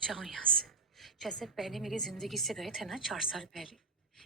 जाओ यहाँ से। जैसे पहले मेरी जिंदगी से गए थे ना 4 साल पहले,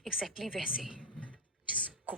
एग्जैक्टली वैसे ही। जिसको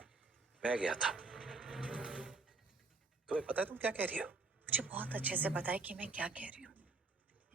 मैं गया था। तुम्हें पता है तुम क्या कह रही हो? मुझे बहुत अच्छे से पता है कि मैं क्या कह रही हूँ।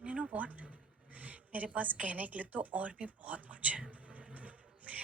यू नो व्हाट, मेरे पास कहने के लिए तो और भी बहुत कुछ है,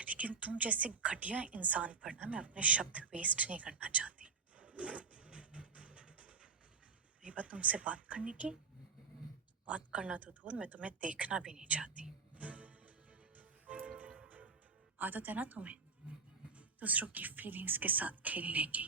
लेकिन तुम जैसे घटिया इंसान पर ना मैं अपने शब्द वेस्ट नहीं करना चाहती। रही बात तुमसे बात करने की, बात करना तो दूर, मैं तुम्हें देखना भी नहीं चाहती। आदत है ना तुम्हें दूसरों की फीलिंग्स के साथ खेलने की,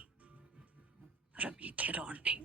और अब ये खिलौने नहीं।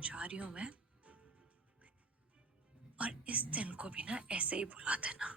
जा रही हूं मैं, और इस दिन को भी ना ऐसे ही भुला देना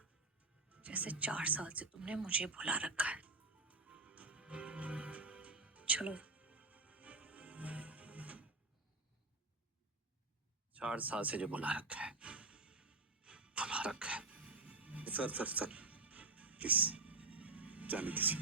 जैसे 4 साल से तुमने मुझे भुला रखा है। चलो। 4 साल से जो बुला रखा है, बुला रखा है। सर प्लीज जाने दीजिए।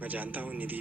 मैं जानता हूँ निधि,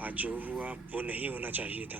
आज जो हुआ वो नहीं होना चाहिए था,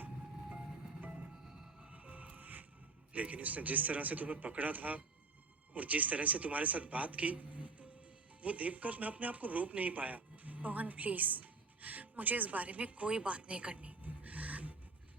लेकिन उसने जिस तरह से तुम्हें पकड़ा था और जिस तरह से तुम्हारे साथ बात की, वो देखकर मैं अपने आप को रोक नहीं पाया। रोहन प्लीज, मुझे इस बारे में कोई बात नहीं करनी।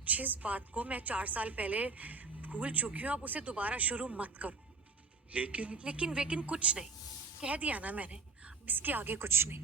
जिस बात को मैं 4 साल पहले भूल चुकी हूँ, अब उसे दोबारा शुरू मत करो। लेकिन लेकिन कुछ नहीं, कह दिया ना मैंने, इसके आगे कुछ नहीं।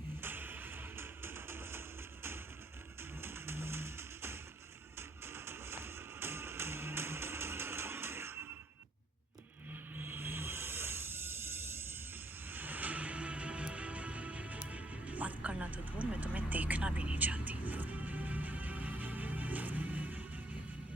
बात करना तो दूर, मैं तुम्हें देखना भी नहीं चाहती।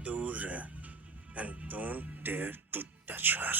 दूर रह and don't dare to touch her.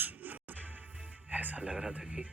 ऐसा लग रहा था कि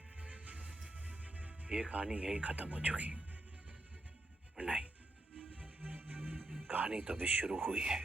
ये कहानी यही खत्म हो चुकी, पर नहीं, कहानी तो अभी शुरू हुई है।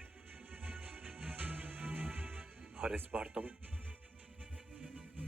और इस बार तुम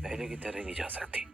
पहले की तरह नहीं जा सकती।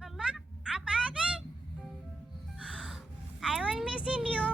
मम्मा, आप आ गए? I was missing you.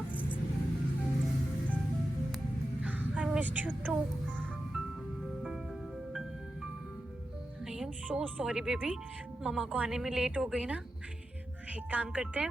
I missed you too. I am so sorry baby, मम्मा को आने में लेट हो गई ना। एक काम करते हैं,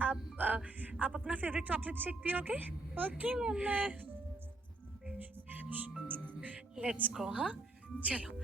आप अपना फेवरेट चॉकलेट शेक पियोगे? Okay, mamma. Let's go. हाँ चलो।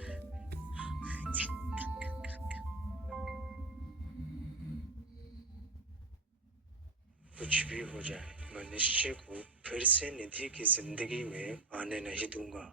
कुछ भी हो जाए, मैं निश्चय को फिर से निधि की जिंदगी में आने नहीं दूंगा।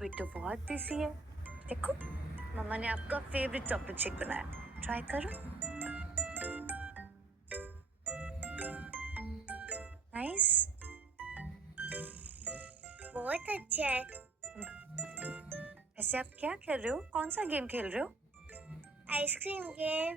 वे तो बहुत बिजी है। देखो, मम्मा ने आपका फेवरेट चॉकलेट शेक बनाया, ट्राई करो। नाइस। बहुत अच्छा है। वैसे आप क्या कर रहे हो, कौन सा गेम खेल रहे हो? Ice cream game.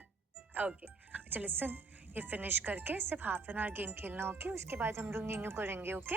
ओके अच्छा लिसन, ये फिनिश करके सिर्फ हाफ एन आवर गेम खेलना, ओके? उसके बाद हम लोग न्यू करेंगे, ओके?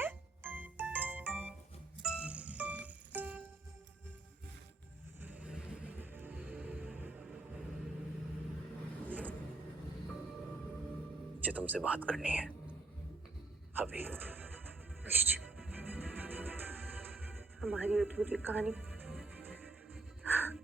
मुझे तुमसे बात करनी है अभी। हमारी अधूरी कहानी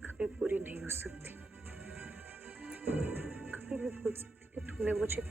कभी पूरी नहीं हो सकती, कभी नहीं भूल सकती कि तुमने मुझे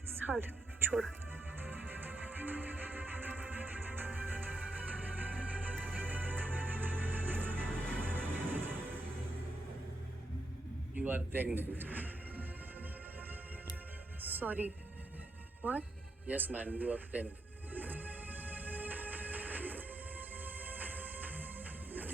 किस हालत में छोड़ा। You are pregnant. Sorry, what? Yes, ma'am, you are pregnant.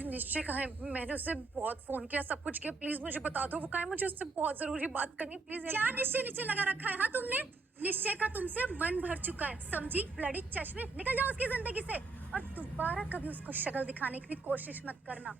निश्चय कहाँ है? मैंने उससे बहुत फोन किया, सब कुछ किया, प्लीज मुझे बता दो वो कहाँ है। मुझे उससे बहुत जरूरी बात करनी, प्लीज। क्या निश्चय नीचे लगा रखा है? हाँ तुमने, निश्चय का तुमसे मन भर चुका है, समझी? ब्लडी चश्मे, निकल जाओ उसकी जिंदगी से और दोबारा कभी उसको शक्ल दिखाने की भी कोशिश मत करना।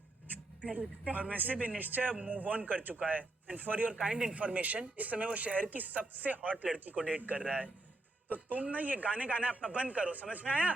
और वैसे भी निश्चय मूव ऑन कर चुका है। And for your kind information, इस समय वो शहर की सबसे हॉट लड़की को डेट कर रहा है। तो तुम ना ये गाने गाना अपना बंद करो, समझ में आया?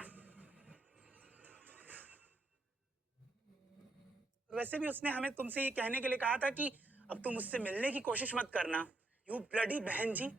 वैसे भी उसने हमें तुमसे ये कहने के लिए कहा था कि अब तुम उससे मिलने की कोशिश मत करना। यू ब्लडी बहन जी,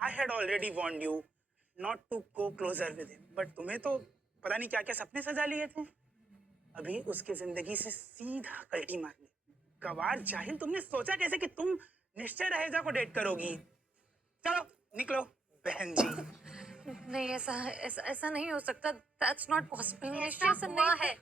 I had already warned you not to go closer with him, but तुम्हें तो पता नहीं क्या क्या सपने सजा लिए थे। अभी उसकी जिंदगी से सीधा कल्टी मारनी। गवार जाहिल, तुमने सोचा कैसे कि तुम निश्चय रहेजा को डेट करोगी? चलो निकलो बहन जी। नहीं, ऐसा ऐसा ऐसा नहीं हो सकता। That's not possible. ऐसा हुआ है।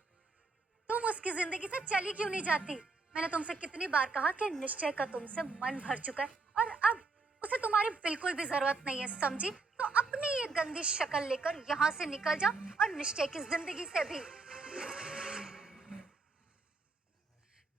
तुम उसकी जिंदगी से चली क्यों नहीं जाती? मैंने तुमसे कितनी बार कहा कि निश्चय का तुमसे मन भर चुका है और अब उसे तुम्हारी बिल्कुल भी जरूरत नहीं है, समझी? तो अपनी ये गंदी शक्ल लेकर यहाँ से निकल जा और निश्चय की जिंदगी से भी।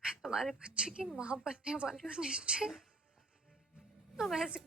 मैं तुम्हारे बच्चे की माँ बनने वाली हूँ निश्चय। तुम ऐसे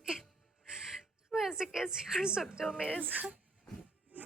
कैसे कर सकते हो मेरे साथ?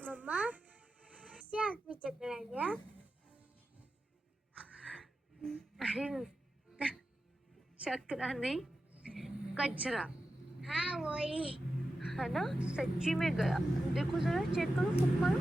मम्मा, इससे आँख में चक्कर आ गया? अरे चक्रा नहीं, कचरा हाँ वही। है ना, सच्ची में गया। देखो जरा, चेक करो, फुक मारो।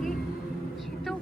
ये तो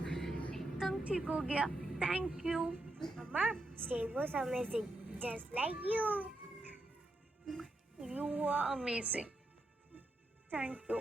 एकदम ठीक हो गया। Thank you. Mama, Steve was amazing, just like you. You are amazing. Thank you.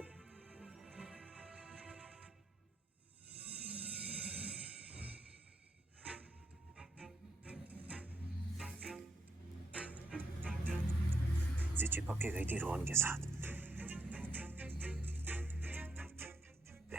से चिपक के गई थी रोहन के साथ।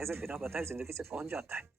ऐसे बिना बताए जिंदगी से कौन जाता है?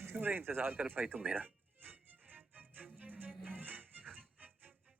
क्यों नहीं इंतजार कर पाई तुम मेरा?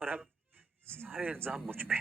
और अब सारे इल्जाम मुझ पे।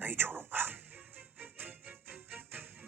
नहीं छोड़ूंगा।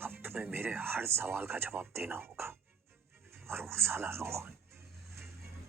अब तुम्हें मेरे हर सवाल का जवाब देना होगा। और वो साला रोहन,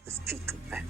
उसकी तुम पे।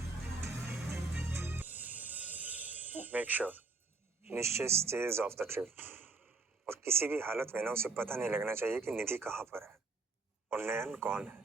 मेक श्योर निश्चय स्टेज ऑफ द ट्रिप, और किसी भी हालत में ना उसे पता नहीं लगना चाहिए कि निधि कहाँ पर है और नयन कौन है।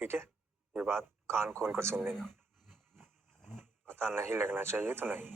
ठीक है, ये बात कान खोल कर सुन लेना। पता नहीं लगना चाहिए तो नहीं।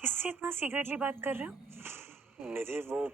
किससे इतना सीक्रेटली बात कर रहे हो? निधि, वो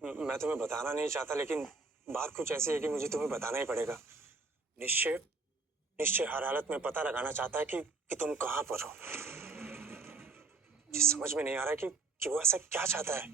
मैं तुम्हें बताना नहीं चाहता, लेकिन बात कुछ ऐसी है कि मुझे तुम्हें बताना ही पड़ेगा। निश्चय निश्चय हर हालत में पता लगाना चाहता है कि तुम कहाँ पर हो। मुझे समझ में नहीं आ रहा है कि वो ऐसा क्या चाहता है।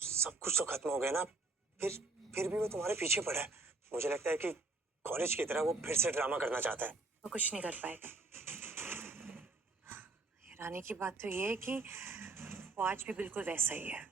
सब कुछ तो खत्म हो गया ना, फिर भी वो तुम्हारे पीछे पड़ा है। मुझे लगता है कि कॉलेज की तरह वो फिर से ड्रामा करना चाहता है। वो कुछ नहीं कर पाएगा। हैरानी की बात तो ये है कि वो आज भी बिल्कुल वैसा ही है,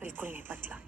बिल्कुल नहीं बदला।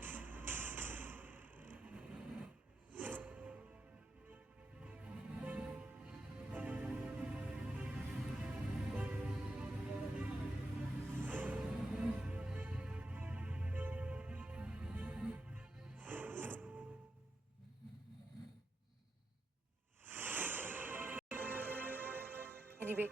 एनीवे,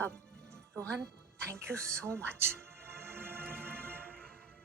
अब Rohan, thank you so much.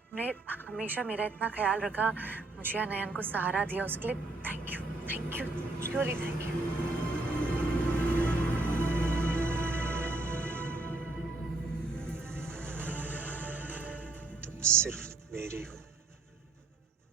तुमने हमेशा मेरा इतना ख्याल रखा, मुझे या नयन को सहारा दिया, उसके लिए thank you, really thank you. तुम सिर्फ मेरी हो,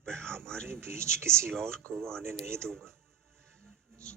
मैं हमारे बीच किसी और को आने नहीं दूंगा,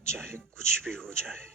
चाहे कुछ भी हो जाए।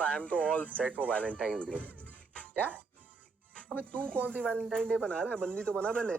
आई एम तो all set for Valentine's day. क्या? अबे तू कौन सी वैलेंटाइन डे बना रहा है? बंदी तो बना पहले।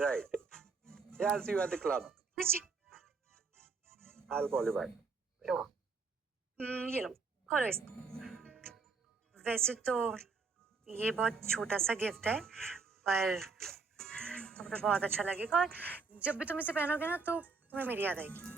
Right, yeah, see you at the club. I'll call you back. Come on. ये लो, खोलो इस। वैसे तो ये बहुत छोटा सा गिफ्ट है, पर तुम्हें बहुत अच्छा लगेगा, और जब भी तुम इसे पहनोगे ना तो तुम्हें मेरी याद आएगी।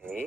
Hey,